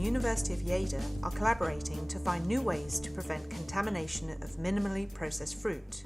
and University of Lleida are collaborating to find new ways to prevent contamination of minimally processed fruit.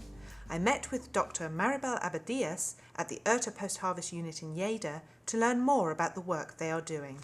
I met with Dr. Maribel Abadias at the IRTA post-harvest unit in Lleida to learn more about the work they are doing.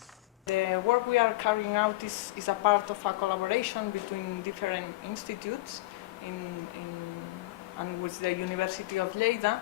The work we are carrying out is a part of a collaboration between different institutes and with the University of Lleida,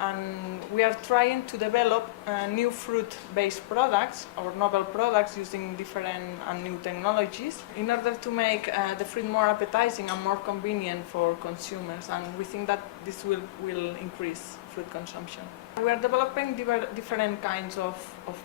and we are trying to develop new fruit-based products or novel products using different and new technologies in order to make the fruit more appetizing and more convenient for consumers, and we think that this will increase fruit consumption. We are developing different kinds of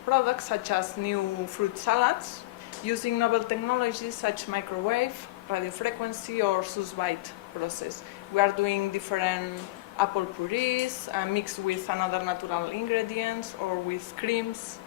products, such as new fruit salads, using novel technologies such microwave, radiofrequency or sous-vide process. We are doing different apple purees mixed with another natural ingredients or with creams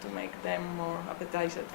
to make them more appetizing.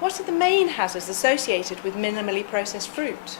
What are the main hazards associated with minimally processed fruit?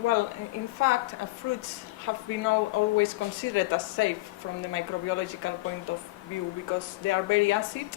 Well, in fact, fruits have been always considered as safe from the microbiological point of view because they are very acid,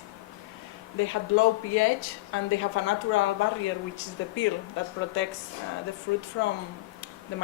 they have low pH, and they have a natural barrier, which is the peel, that protects the fruit from the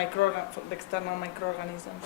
external microorganisms.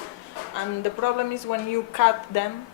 And the problem is when you cut them,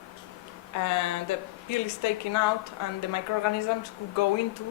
the peel is taken out and the microorganisms could go into,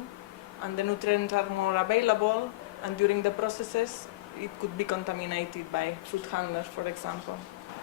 and the nutrients are more available, and during the processes it could be contaminated by food handlers, for example.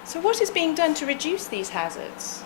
So what is being done to reduce these hazards?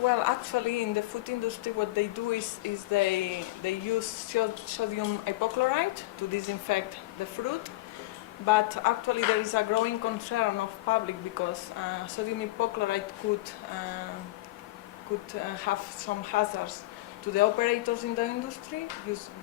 Well, actually, in the food industry, what they do is they use sodium hypochlorite to disinfect the fruit. But actually there is a growing concern of public because sodium hypochlorite could have some hazards to the operators in the industry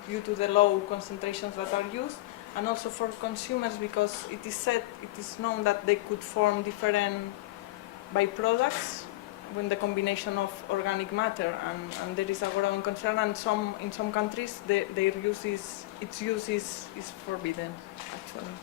due to the low concentrations that are used, and also for consumers because it is known that they could form different byproducts when the combination of organic matter, and there is a growing concern, and in some countries its use is forbidden actually.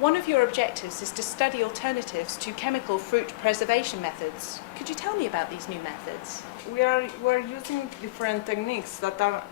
One of your objectives is to study alternatives to chemical fruit preservation methods. Could you tell me about these new methods? We're using different techniques that are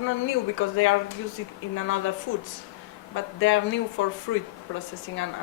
not new because they are used in another foods, but they are new for fruit processing and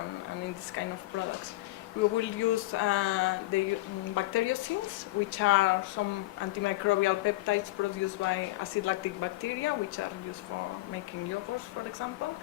in this kind of products. We will use the bacteriocins, which are some antimicrobial peptides produced by acid lactic bacteria, which are used for making yogurts, for example.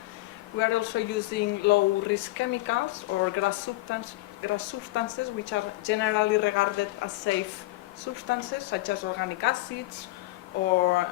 We are also using low-risk chemicals or grass substances, which are generally regarded as safe substances, such as organic acids or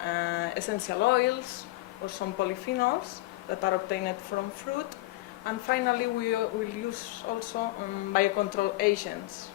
essential oils or some polyphenols that are obtained from fruit. And finally, we will use also biocontrol agents.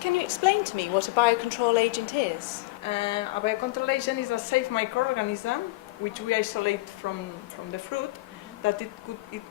Can you explain to me what a biocontrol agent is? A biocontrol agent is a safe microorganism which we isolate from the fruit, that it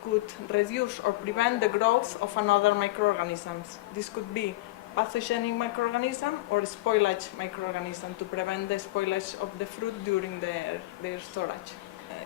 could reduce or prevent the growth of another microorganisms. This could be pathogenic microorganism or spoilage microorganism to prevent the spoilage of the fruit during their storage.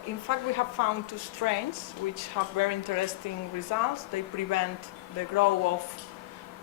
In fact, we have found two strains which have very interesting results. They prevent the growth of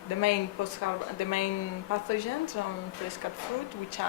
the main pathogens on fresh cut fruit, which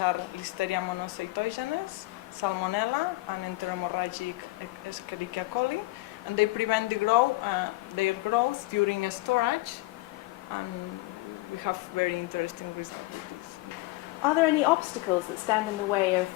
are Listeria monocytogenes, Salmonella, and enteromorrhagic Escherichia coli, and they prevent their growth during storage, and we have very interesting results with this. Are there any obstacles that stand in the way of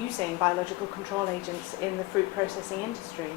using biological control agents in the fruit processing industry?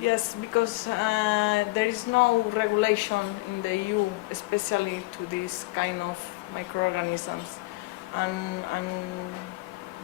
Yes, because there is no regulation in the EU, especially to this kind of microorganisms, and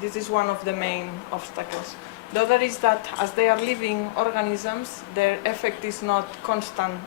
this is one of the main obstacles. The other is that as they are living organisms, their effect is not constant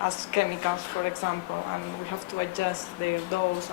as chemicals, for example, and we have to adjust their dose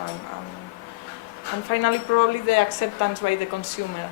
and finally probably the acceptance by the consumer,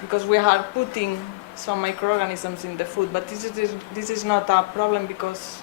because we are putting some microorganisms in the food, but this is not a problem because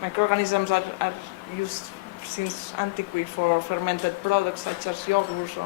microorganisms are used since antiquity for fermented products such as yogurts,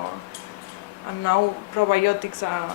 and now probiotics are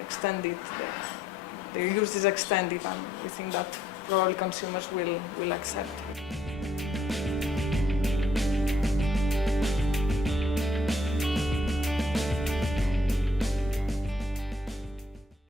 extended, their use is extended, and we think that probably consumers will accept.